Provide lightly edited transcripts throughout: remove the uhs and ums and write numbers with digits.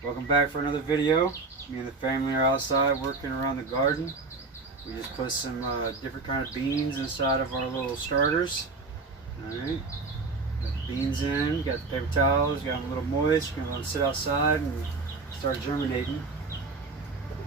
Welcome back for another video. Me and the family are outside working around the garden. We just put some different kind of beans inside of our little starters. Alright, got the beans in, got the paper towels, got them a little moist. We're going to let them sit outside and start germinating.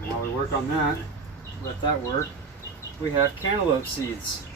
And while we work on that, let that work, we have cantaloupe seeds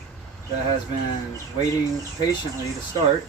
that has been waiting patiently to start.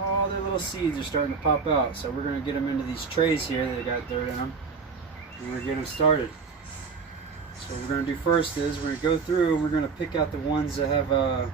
All their little seeds are starting to pop out, so we're going to get them into these trays here that got dirt in them, and we're going to get them started. So what we're going to do first is we're going to go through and we're going to pick out the ones that have the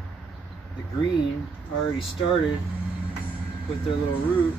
green already started with their little root,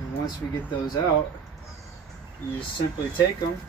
and once we get those out, you just simply take them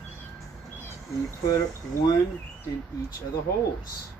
and you put one in each of the holes.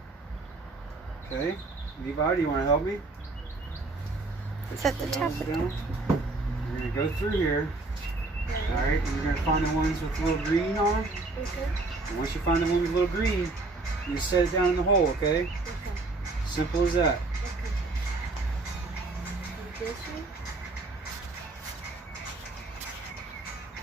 Okay, Levi, do you want to help me? Set the top. We're going to go through here. Alright, and we're going to find the ones with a little green on them. Okay. And once you find the one with a little green, you set it down in the hole, okay? Okay. Simple as that. Okay. This one?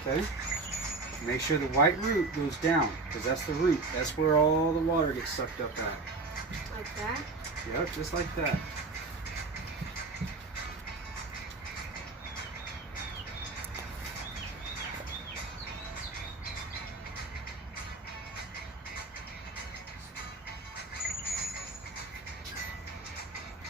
Okay? Make sure the white root goes down, because that's the root. That's where all the water gets sucked up at. Like that? Yep, just like that.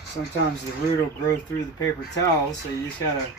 Sometimes the root will grow through the paper towel, so you just gotta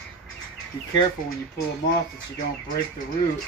be careful when you pull them off that you don't break the root.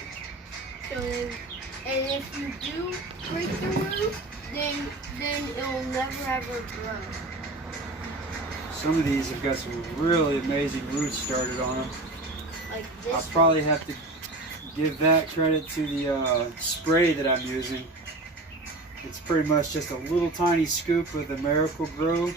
So then, and if you do break the root, then it will never ever grow. Some of these have got some really amazing roots started on them. Like this. I'll probably have to give that credit to the spray that I'm using. It's pretty much just a little tiny scoop of the Miracle-Gro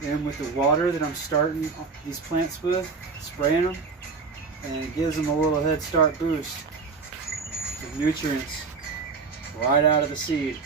in with the water that I'm starting these plants with, spraying them, and it gives them a little head start boost of nutrients right out of the seed.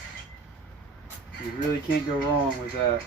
You really can't go wrong with that.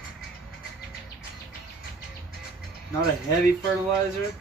Not a heavy fertilizer,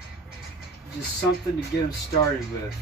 just something to get them started with.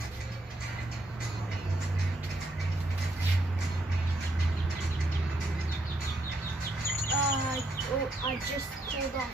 I just pulled off.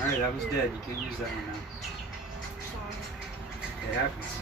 Alright, that was dead. You can't use that one now. Sorry. It happens.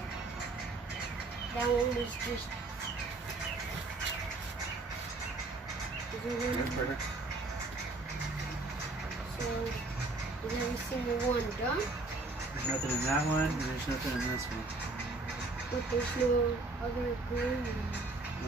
That one was just. That's better. So, is every single one done? There's nothing in that one, and there's nothing in this one. But there's no other green.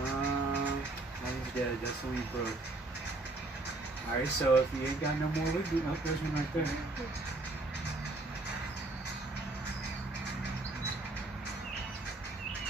That one's dead. That's the one you broke. Alright, so if you ain't got no more wood, oh, there's one right there.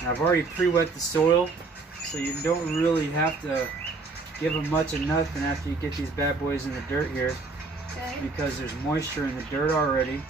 Now, I've already pre-wet the soil, so you don't really have to give them much of nothing after you get these bad boys in the dirt here, Okay. because there's moisture in the dirt already.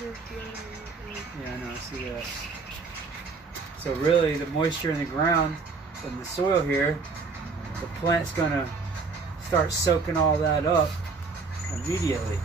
Yeah, I know, I see that. So really, the moisture in the ground, in the soil here, the plant's gonna start soaking all that up immediately.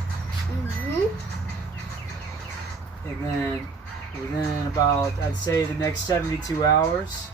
And then within about, I'd say, the next 72 hours,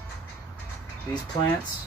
these plants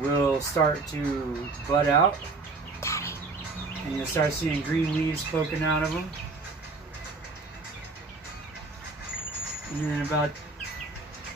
will start to bud out, and you'll start seeing green leaves poking out of them. And then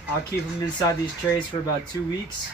I'll keep them inside these trays for about 2 weeks.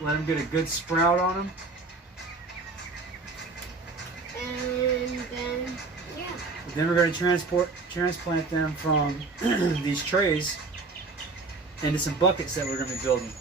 Let them get a good sprout on them. And then, yeah. Then we're going to transplant them from these trays into some buckets that we're going to be building.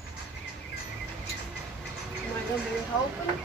Am I going to be helping?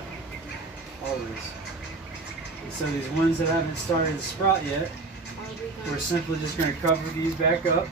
Always. And so these ones that haven't started to sprout yet, we're simply just going to cover these back up.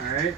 Alright.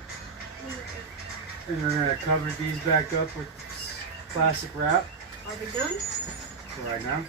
And we're going to cover these back up with plastic wrap. Are we done? For right now.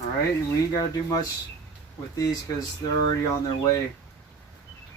Alright, and we ain't got to do much with these because they're already on their way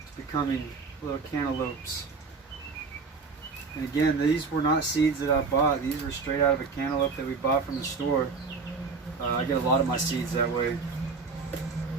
to becoming little cantaloupes. And again, these were not seeds that I bought. These were straight out of a cantaloupe that we bought from the store. I get a lot of my seeds that way.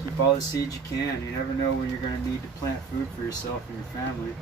Keep all the seeds you can. You never know when you're going to need to plant food for yourself and your family.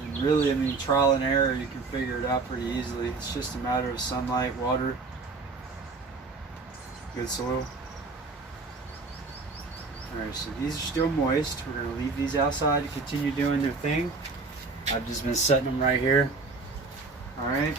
And really, I mean, trial and error, you can figure it out pretty easily. It's just a matter of sunlight, water, good soil. Alright, so these are still moist. We're going to leave these outside to continue doing their thing. I've just been setting them right here. Alright,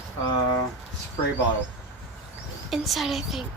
spray bottle. Inside, I think.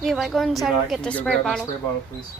Levi, go inside and get the spray grab bottle. My spray bottle, please.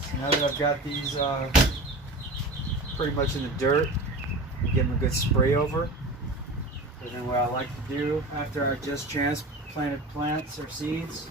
So now that I've got these pretty much in the dirt, I give them a good spray over. And then what I like to do after I just transplanted plants or seeds,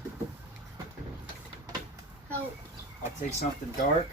Help. I'll take something dark,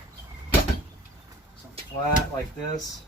something flat like this,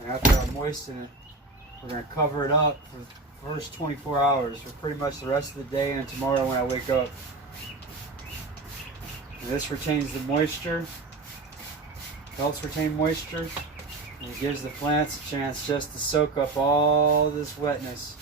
and after I moisten it, we're going to cover it up for the first 24 hours, or pretty much the rest of the day and tomorrow when I wake up. And this retains the moisture, helps retain moisture, and it gives the plants a chance just to soak up all this wetness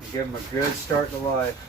and give them a good start to life.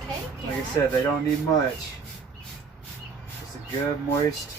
Okay. Like I said, they don't need much. Just a good moist.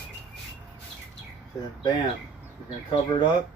And then bam, we're going to cover it up.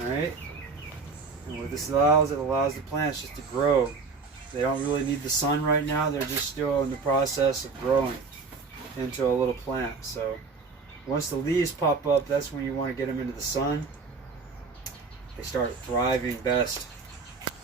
Alright? And what this allows, it allows the plants just to grow. They don't really need the sun right now. They're just still in the process of growing into a little plant. So once the leaves pop up, that's when you want to get them into the sun. They start thriving best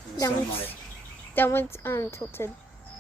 in the sunlight. That one's tilted.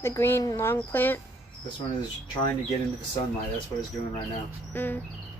The green long plant. This one is trying to get into the sunlight. That's what it's doing right now.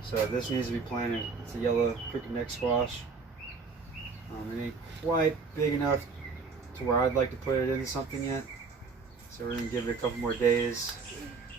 So this needs to be planted. It's a yellow crooked neck squash. It ain't quite big enough to where I'd like to put it into something yet. So we're going to give it a couple more days.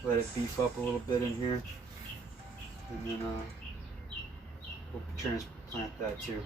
Let it beef up a little bit in here. And then we'll transplant that too.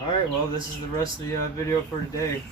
Alright, well this is the rest of the video for today.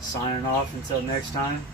Signing off until next time.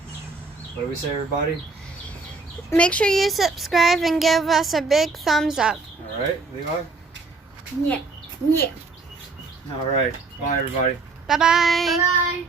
What do we say, everybody? Make sure you subscribe and give us a big thumbs up. Alright, Levi? Yeah. Yeah. Alright, bye everybody. Bye-bye. Bye-bye.